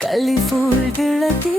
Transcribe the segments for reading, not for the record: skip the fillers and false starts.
ಕಲಿಫುಲ್ ಗೆಳತಿ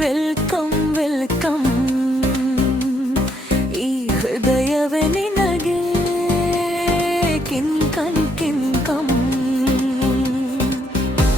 welcome welcome. ಈ ಹೃದಯವೇ ನಿನಗೆ ಕಿನ್ಕನ್ ಕಿನ್ಕಂ.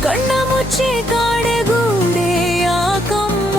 ಕಣ್ಣ ಮುಚ್ಚಿ ಕಾಡೆಗೂಡೆ ಯಾಕಮ್ಮ,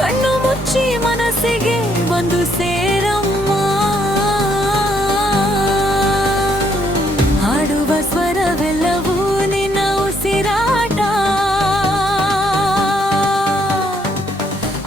ಕಣ್ಣು ಮುಚ್ಚಿ ಮನಸ್ಸಿಗೆ ಬಂದು ಸೇರಮ್ಮ. ಹಾಡುವ ಸ್ವರವೆಲ್ಲವೂ ನಿನ್ನ ಉಸಿರಾಟ,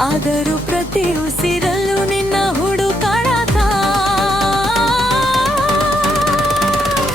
ಆದರೂ ಪ್ರತಿ ಉಸಿರಲ್ಲೂ ನಿನ್ನ ಹುಡುಕಾಟ.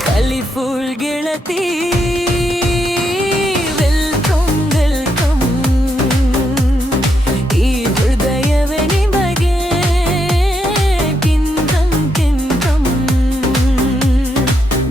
ಕಲಿಫುಲ್ ಗೆಳತಿ ವೆಲ್ಕಮ್ ವೆಲ್ಕಮ್. ಈ ಹೃದಯವೇ ನಿಮಗೆ ಕಿನ್ಕಂ ಕಿನ್ಕಂ.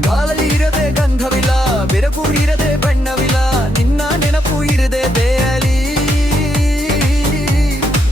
ಗಾಳಿ ಇರದೆ ಗಂಧವಿಲ್ಲ, ಬೆರಕು ಇರದೆ ಬಣ್ಣವಿಲ್ಲ, ನಿನ್ನ ನೆನಪು ಇರದೆ ದೇಯಲಿ.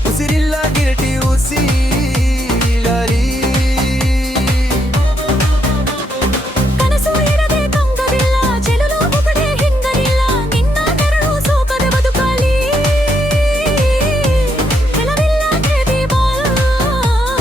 ಉಸಿರಿಲ್ಲ ಗೆಳತಿ ಉಸಿರಲಿ. ಕನಸು ಇರದೆ ಕಂಗವಿಲ್ಲ, ಚೆಲುಲು ಮುಗುಡೆ ಹಿಂಗರಿಲ್ಲ, ನಿನ್ನ ನೆರಳು ಸೋಕದೆ ಬದುಕಲಿ. ಕೆಲವಿಲ್ಲ ಗೆಳತಿ ಬಾಳರಿ.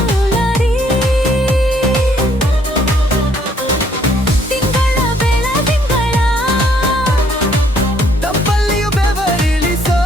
ತಿಂಗಳ ಬೆಳದಿಂಗಳ ತಪ್ಪಲ್ಲಿಯೂ ಬೆವರಿಳಿಸೋ,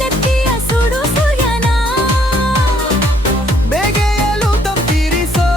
ನೆತ್ತಿಯ ಸುಡು ಸೂರ್ಯನ ಬೇಗೆಯಲು ತಂಪಿರಿಸೋ.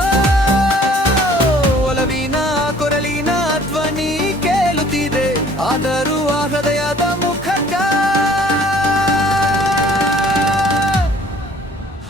ಒಲವಿನ ಕೊರಳಿನ ಧ್ವನಿ ಕೇಳುತ್ತಿದೆ, ಆದರೂ ಆ ಹೃದಯದ ಮುಖಕ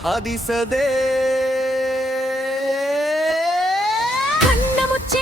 ಹಾದಿಸದೆ. ಕಣ್ಣ ಮುಚ್ಚೆ